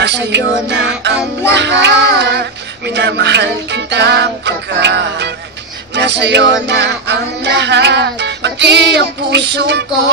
Nasa'yo na ang lahat, minamahal kita pagkat nasa'yo na ang lahat, pati ang puso ko.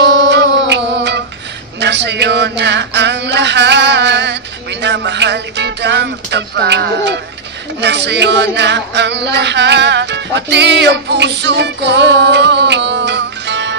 Nasa'yo na ang lahat, minamahal kitang tapat. Nasa'yo na ang lahat, pati ang puso ko.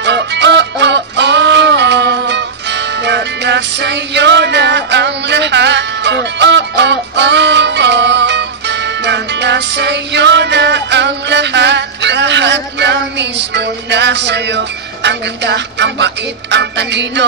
Oh, oh, oh, oh. Nasa'yo na ang lahat. Oh, oh, oh, oh. Nasa'yo na ang lahat. Lahat na mismo nasa'yo. Ang ganda, ang bait, ang talino,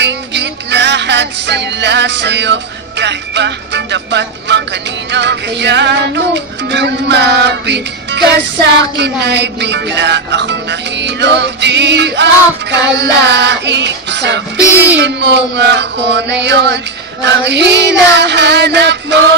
inggit lahat sila sa'yo. Kahit pa dapat mang kanino. Kaya nung lumapit ka sa'kin ay bigla akong nahilo. Di akalain, sabihin mo nga ako na yon ang hinahanap mo.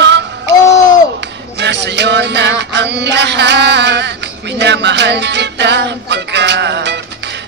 Oh! Nasa'yo na ang lahat, minamahal kita pagkat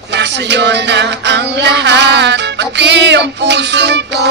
nasa'yo na ang lahat, pati ang puso ko.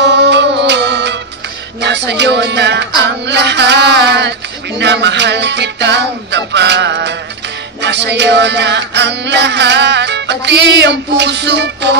Nasa'yo na ang lahat, minamahal kitang tapat. Nasa'yo na ang lahat, pati ang puso ko.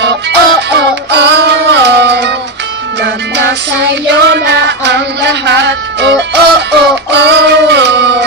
Oh, oh, oh, oh. Nasa'yo na ang lahat. Oh, oh, oh, oh.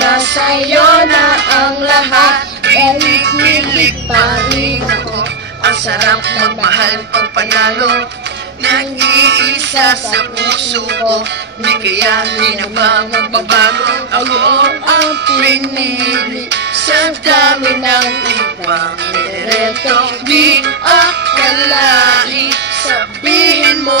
Nasa'yo na ang lahat. Kilig-kilig pa rin ako. Ang sarap magmahal pag panalo. Nag-iisa sa puso ko, di kaya di na ba magbabago? Ako ang pinili sa dami ng ibang nireto. Di akalain, sabihin mo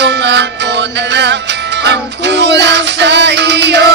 nga ako na lang ang kulang sa iyo.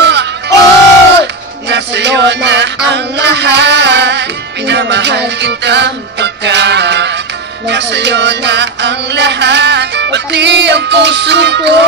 Oh! Nasa'yo na ang lahat, minamahal kitang pagkat nasa'yo na ang lahat, pati ang puso ko.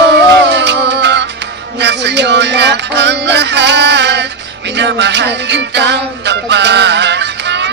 Nasa'yo na ang lahat, minamahal kitang tapat.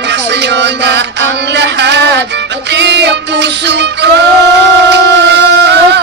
Nasa'yo na ang lahat, pati ang puso ko.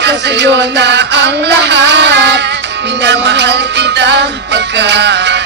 Nasa'yo na ang lahat, minamahal kitang pagkat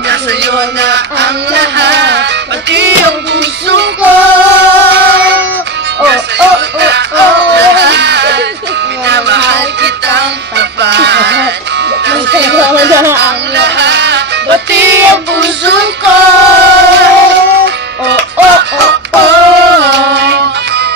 nasa'yo na ang lahat, pati ang puso ko. Nasa'yo na ang lahat, minamahal kitang tapat. Nasa'yo na ang lahat, pati ang puso ko. Oh, oh, oh, oh.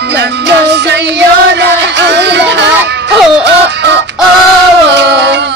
Nasa'yo na ang lahat. Oh, oh, oh, oh.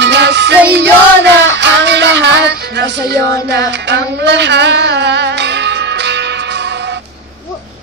Nasa'yo na ang lahat. Nasa'yo na ang lahat.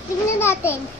Tingnan natin.